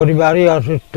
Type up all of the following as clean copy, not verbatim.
পরিবারই অসুস্থ।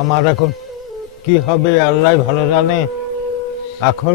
আমার এখন কি হবে আল্লাহ ভালো জানে। এখন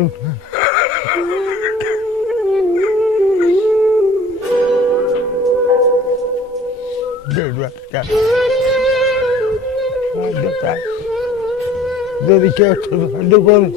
যদি কেউ সাহায্য করে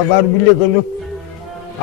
আবার মিলে কোনো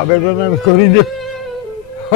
আবেদন আমি করি যে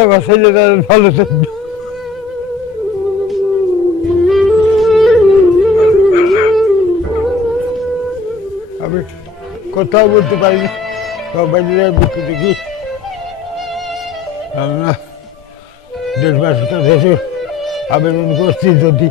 আমার ছেলেরা ভালো থাকবে। আমি কোথাও বলতে পারি না, সবাই বুকে দেখি আমরা দেশবাসীর কাছে এসে আবেদন করছি যদি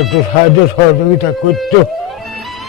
একটু সাহায্য সহযোগিতা করতো,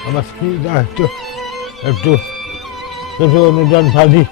আমার সুবিধা হতো, একটু একটু অনুদান ফাঁদি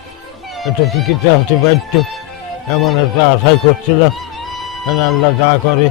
একটু চিকিৎসা হতে পারত, এমন একটা আশাই করছিলাম। আল্লাহ যা করে